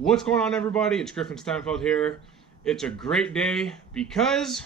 What's going on, everybody? It's Griffin Steinfeld here. It's a great day because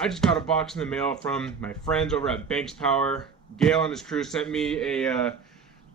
I just got a box in the mail from my friends over at Banks Power. Gail and his crew sent me a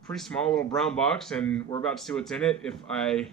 pretty small little brown box, and we're about to see what's in it. If I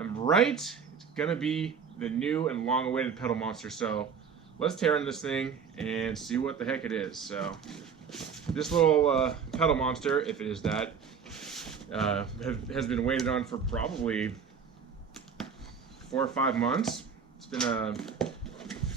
am right, it's gonna be the new and long-awaited pedal monster. So let's tear in this thing and see what the heck it is. So this little pedal monster, if it is that, has been waited on for probably 4 or 5 months. It's been a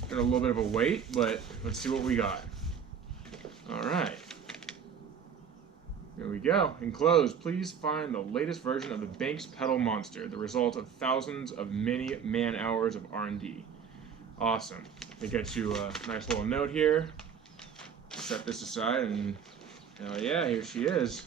little bit of a wait, but let's see what we got. All right, here we go. Enclosed, please find the latest version of the Banks pedal monster, the result of thousands of many man-hours of R&D. Awesome. They get you a nice little note here. Set this aside, and hell yeah, here she is.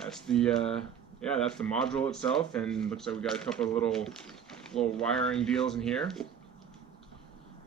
That's the that's the module itself, and looks like we got a couple of little wiring deals in here,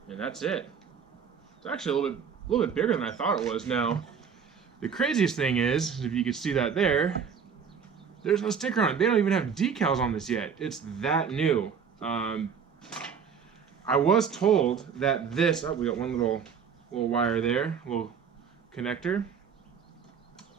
and that's it. It's actually a little bit bigger than I thought it was. Now, the craziest thing is, if you can see that there's no sticker on it. They don't even have decals on this yet. It's that new. I was told that this, we got one little wire there, little connector,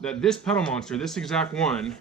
that this pedal monster, this exact one,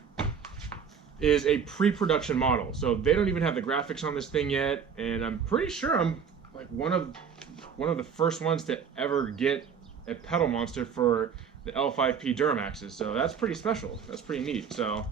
is a pre-production model. So they don't even have the graphics on this thing yet, and I'm pretty sure I'm like one of the first ones to ever get a pedal monster for the L5p Duramaxes. So that's pretty special. That's pretty neat. So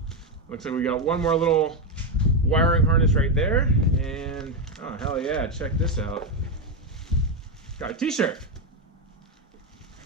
looks like we got one more little wiring harness right there, and oh hell yeah, check this out. Got a t-shirt.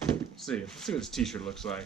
Let's see what this t-shirt looks like.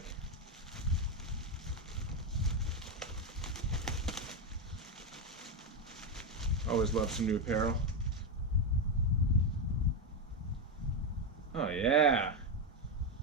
Always love some new apparel. Oh yeah,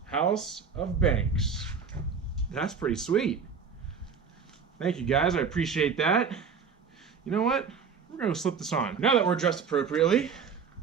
House of Banks. That's pretty sweet. Thank you guys, I appreciate that. You know what? We're gonna slip this on. Now that we're dressed appropriately,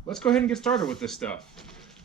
let's go ahead and get started with this stuff.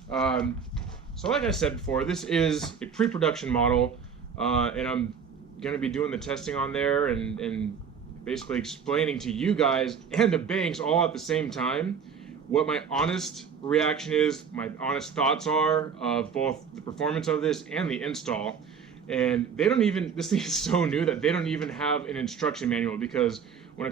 So like I said before, this is a pre-production model, and I'm gonna be doing the testing on there and basically explaining to you guys and the Banks all at the same time what my honest reaction is, my honest thoughts are of both the performance of this and the install. And they don't even, this thing is so new that they don't even have an instruction manual, because when a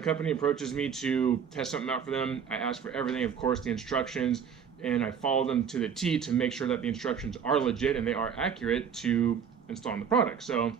company approaches me to test something out for them, I ask for everything, of course, the instructions, and I follow them to the T to make sure that the instructions are legit and they are accurate to install on the product. So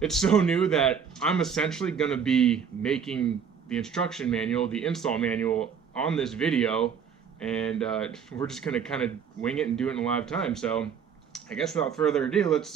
it's so new that I'm essentially going to be making the instruction manual, the install manual, on this video, and we're just going to kind of wing it and do it in live time. So I guess without further ado, let's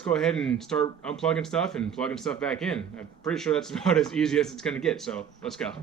go ahead and start unplugging stuff and plugging stuff back in. I'm pretty sure that's about as easy as it's going to get, so let's go.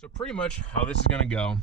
So pretty much how this is going to go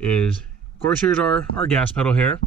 is, of course, here's our gas pedal here,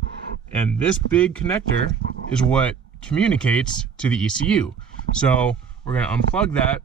and this big connector is what communicates to the ECU. So we're going to unplug that,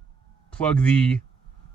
plug the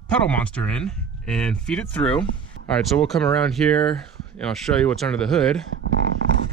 pedal monster in, and feed it through. All right, so we'll come around here and I'll show you what's under the hood.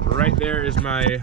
Right there is my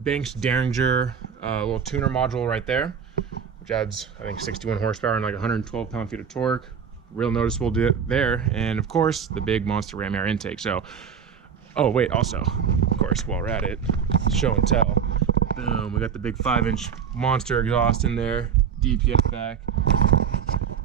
Banks Derringer little tuner module right there, which adds, I think, 61 horsepower and like 112 pound-feet of torque. Real noticeable there. And of course, the big monster ram air intake. So, oh wait, also, of course, while we're at it, show and tell. Boom, we got the big 5-inch monster exhaust in there, DPF back.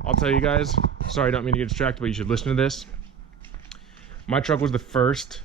I'll tell you guys, sorry, I don't mean to get distracted, but you should listen to this. My truck was the first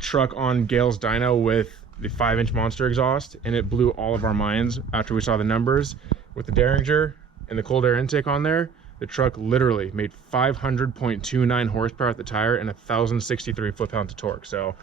truck on Gail's dyno with the 5-inch monster exhaust, and it blew all of our minds after we saw the numbers with the Derringer and the cold air intake on there. The truck literally made 500.29 horsepower at the tire and 1,063 foot-pounds of torque. So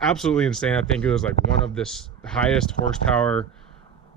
absolutely insane. I think it was like one of the highest horsepower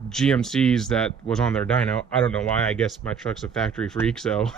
GMCs that was on their dyno. I don't know why. I guess my truck's a factory freak, so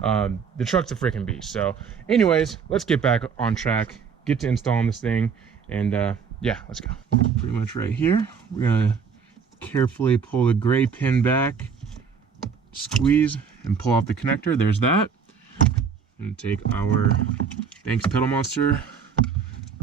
the truck's a freaking beast. So anyways, let's get back on track, get to installing this thing, and yeah, let's go. Pretty much right here, we're gonna carefully pull the gray pin back, squeeze and pull off the connector. There's that. And take our Banks pedal monster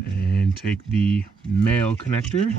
and take the male connector,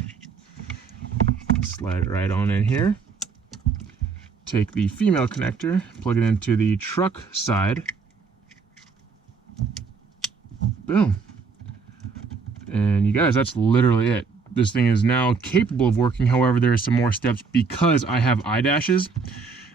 slide it right on in here. Take the female connector, plug it into the truck side Boom. And you guys, that's literally it. This thing is now capable of working. However, there are some more steps because I have eye dashes.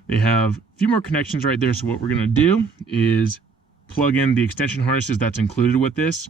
They have a few more connections right there. So what we're gonna do is plug in the extension harnesses that's included with this,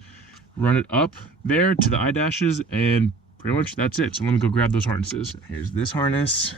run it up there to the eye dashes, and pretty much that's it. So let me go grab those harnesses. Here's this harness.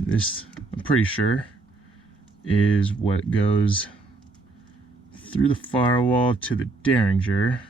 This, I'm pretty sure, is what goes through the firewall to the Derringer,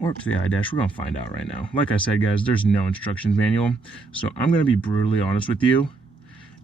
or up to the eye dash. We're gonna find out right now. Like I said, guys, there's no instructions manual, so I'm gonna be brutally honest with you.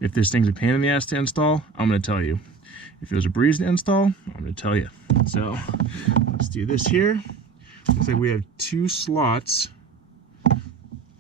If this thing's a pain in the ass to install, I'm gonna tell you. If it was a breeze to install, I'm gonna tell you. So let's do this here. Looks like we have 2 slots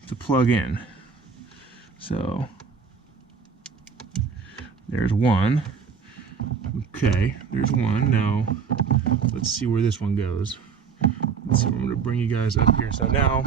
to plug in. So there's one. Okay, there's one. Now let's see where this one goes. Let's see, I'm gonna bring you guys up here. So now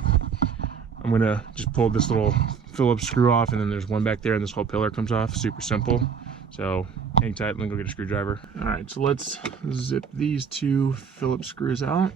I'm gonna just pull this little Phillips screw off, and then there's one back there, and this whole pillar comes off. Super simple. So hang tight, let me go get a screwdriver. All right, so let's zip these 2 Phillips screws out.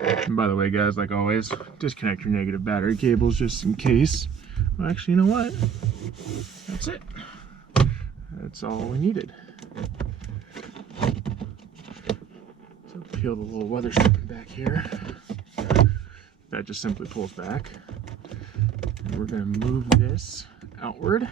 And by the way, guys, like always, disconnect your negative battery cables just in case. Well, actually, you know what? That's it. That's all we needed. So peel the little weather stripping back here. That just simply pulls back. And we're gonna move this outward.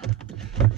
And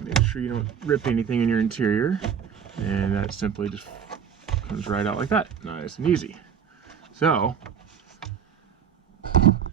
make sure you don't rip anything in your interior. And that simply just comes right out like that. Nice and easy. So,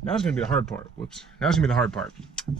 now it's gonna be the hard part. Whoops. Now it's gonna be the hard part.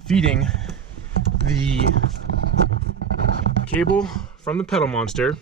Feeding the cable from the pedal monster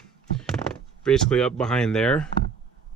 basically up behind there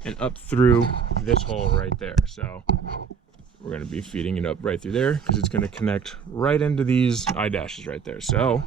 and up through this hole right there. So we're going to be feeding it up right through there because it's going to connect right into these eye dashes right there. So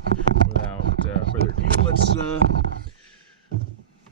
without further ado,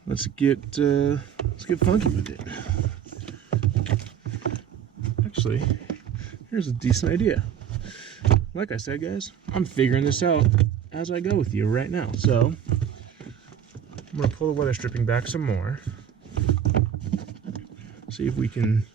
let's get funky with it. Actually, here's a decent idea. Like I said, guys, I'm figuring this out as I go with you right now. So I'm gonna pull the weather stripping back some more. See if we can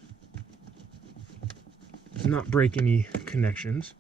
not break any connections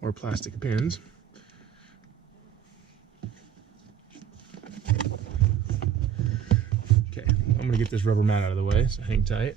or plastic pins. Okay, I'm gonna get this rubber mat out of the way, so hang tight.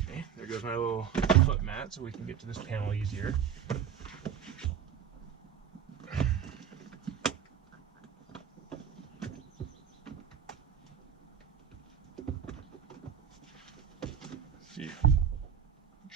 Okay, there goes my little foot mat so we can get to this panel easier.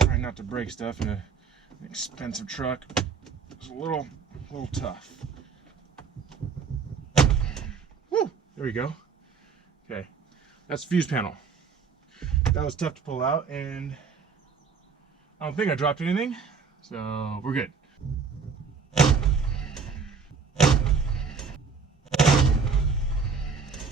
Trying not to break stuff in an expensive truck. It's a little tough. Woo! There we go. Okay, that's the fuse panel. That was tough to pull out, and I don't think I dropped anything, so we're good.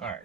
All right,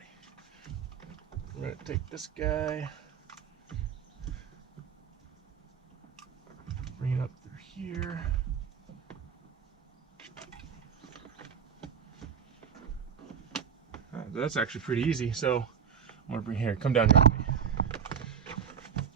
we're gonna take this guy. Bring it up through here. That's actually pretty easy. So I'm gonna bring here, come down here with me.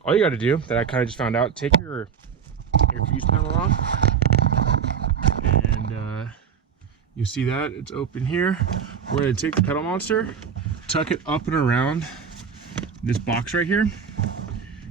All you gotta do, that I kind of just found out, take your fuse panel off. And you see that, it's open here. We're gonna take the pedal monster, tuck it up and around this box right here,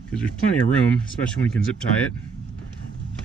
because there's plenty of room, especially when you can zip tie it.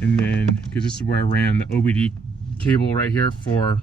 And then, because this is where I ran the OBD cable right here for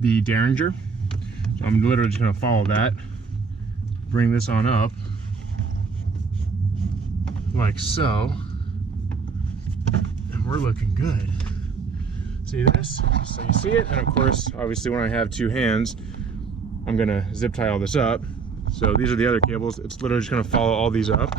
the Derringer. So I'm literally just gonna follow that, bring this on up, like so, and we're looking good. See this? So you see it, and of course, obviously when I have 2 hands, I'm gonna zip tie all this up. So these are the other cables. It's literally just gonna follow all these up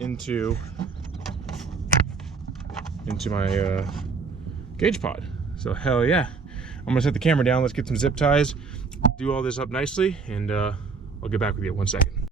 into my gauge pod. So hell yeah. I'm gonna set the camera down, let's get some zip ties, do all this up nicely, and I'll get back with you in 1 second.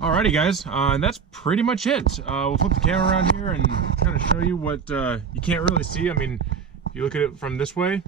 Alrighty guys, and that's pretty much it. We'll flip the camera around here and kind of show you what you can't really see. I mean, if you look at it from this way,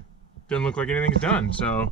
doesn't look like anything's done. So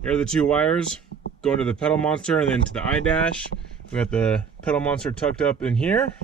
here are the two wires going to the pedal monster and then to the eye-dash. We got the pedal monster tucked up in here.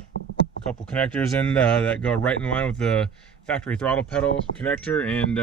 A couple connectors in that go right in line with the factory throttle pedal connector. And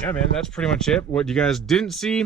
yeah, man, that's pretty much it. What you guys didn't see,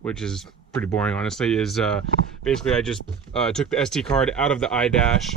which is pretty boring honestly, is basically I just took the SD card out of the eye-dash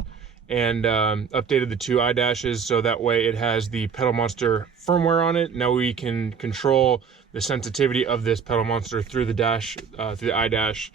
and updated the two eye-dashes so that way it has the pedal monster firmware on it. Now we can control the sensitivity of this pedal monster through the dash, through the eye-dash.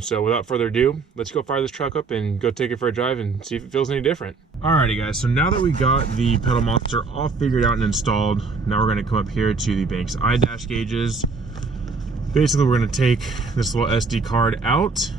So without further ado, let's go fire this truck up and go take it for a drive and see if it feels any different. Alrighty guys, so now that we got the pedal monster all figured out and installed, now we're gonna come up here to the Banks eye-dash gauges. Basically, we're gonna take this little SD card out,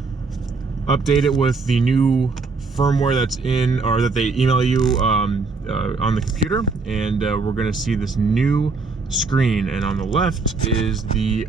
update it with the new firmware that's in, or that they email you on the computer, and we're gonna see this new screen. And on the left is the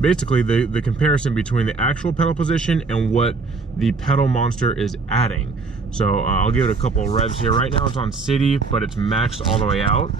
basically the comparison between the actual pedal position and what the pedal monster is adding. So I'll give it a couple of revs here. Right now it's on city, but it's maxed all the way out.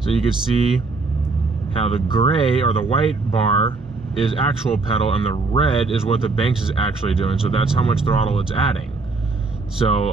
So you can see how the gray or the white bar is actual pedal and the red is what the Banks is actually doing. So that's how much throttle it's adding. So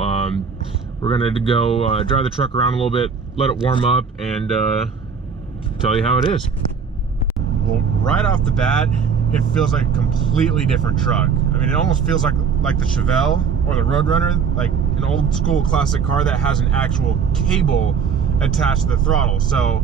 we're gonna go drive the truck around a little bit, let it warm up, and tell you how it is. Well, right off the bat, it feels like a completely different truck. I mean, it almost feels like the Chevelle or the Roadrunner, like an old school classic car that has an actual cable attached to the throttle. So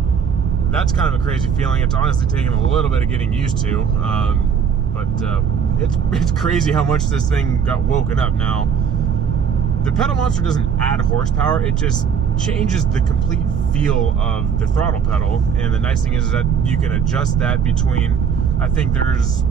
that's kind of a crazy feeling. It's honestly taken a little bit of getting used to, but it's crazy how much this thing got woken up. Now, the pedal monster doesn't add horsepower, it just changes the complete feel of the throttle pedal. And the nice thing is that you can adjust that between, I think there's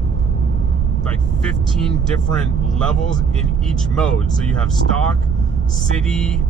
like 15 different levels in each mode. So you have stock, city,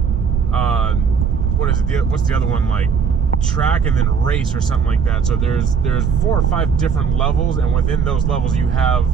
what is it? What's the other one, like track, and then race or something like that. So there's 4 or 5 different levels, and within those levels you have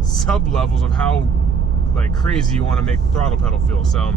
sub levels of how like crazy you want to make the throttle pedal feel. So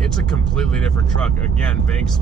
it's a completely different truck. Again, Banks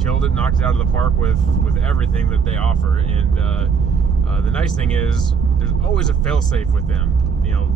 killed it, knocked it out of the park with everything that they offer. And the nice thing is there's always a fail-safe with them. You know,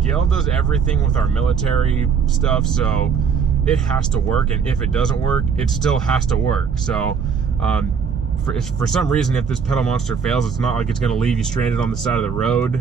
Gail does everything with our military stuff, so it has to work, and if it doesn't work, it still has to work. So for some reason, if this pedal monster fails, it's not like it's going to leave you stranded on the side of the road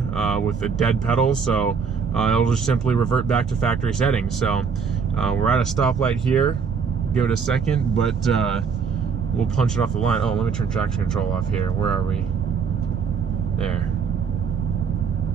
with a dead pedal. So it'll just simply revert back to factory settings. So we're at a stoplight here. Give it a second, but we'll punch it off the line. Oh, let me turn traction control off here. Where are we? There.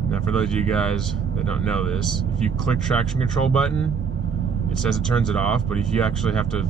Now, for those of you guys that don't know this, if you click traction control button, it says it turns it off, but if you actually have to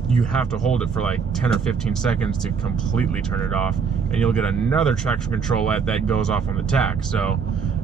hold it for like 10 or 15 seconds to completely turn it off, and you'll get another traction control light that goes off on the tach. So, all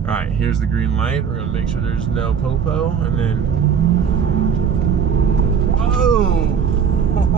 right, here's the green light. We're gonna make sure there's no popo, and then, whoa,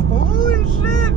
holy shit,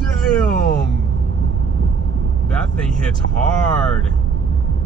damn, that thing hits hard.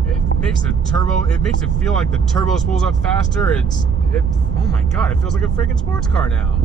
It makes it feel like the turbo spools up faster. Oh my god, it feels like a freaking sports car now.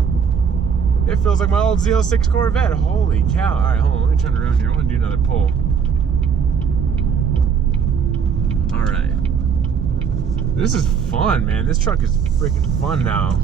It feels like my old Z06 Corvette. Holy cow. Alright, hold on, let me turn around here. I want to do another pull. Alright. This is fun, man. This truck is freaking fun now.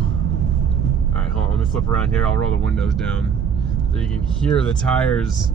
Alright, hold on, let me flip around here. I'll roll the windows down so you can hear the tires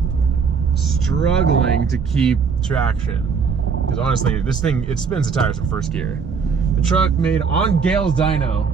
struggling to keep traction. Because honestly, this thing, it spins the tires in first gear. The truck made, on Gale's dyno,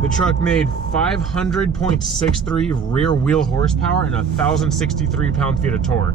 the truck made 500.63 rear wheel horsepower and 1,063 pound-feet of torque.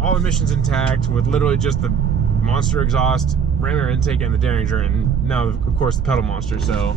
All emissions intact, with literally just the monster exhaust, ram air intake, and the Derringer, and now, of course, the pedal monster. So,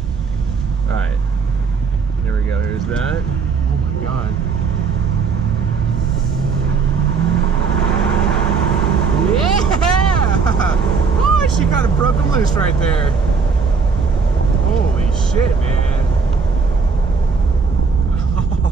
alright. Here we go, here's that. Oh my god. Yeah! Oh, she kind of broke him loose right there. Holy shit, man.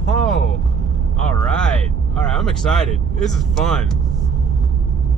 Oh, all right. I'm excited. This is fun.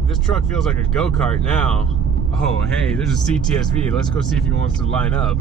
this truck feels like a go-kart now. Oh, hey, there's a CTSV. Let's go see if he wants to line up.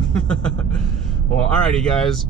Well, alrighty, guys.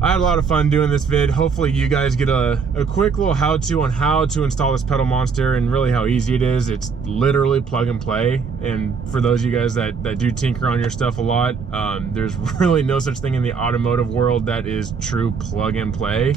I had a lot of fun doing this vid. Hopefully you guys get a quick little how-to on how to install this pedal monster and really how easy it is. It's literally plug and play. And for those of you guys that do tinker on your stuff a lot, there's really no such thing in the automotive world that is true plug and play.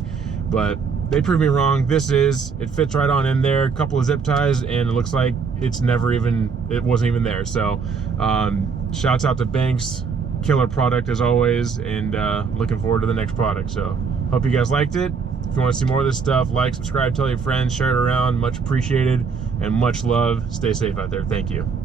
But they proved me wrong. It fits right on in there. A couple of zip ties, and it looks like it wasn't even there. So shouts out to Banks. Killer product as always, and looking forward to the next product. So hope you guys liked it. If you want to see more of this stuff, like, subscribe, tell your friends, share it around. Much appreciated, and much love. Stay safe out there. Thank you.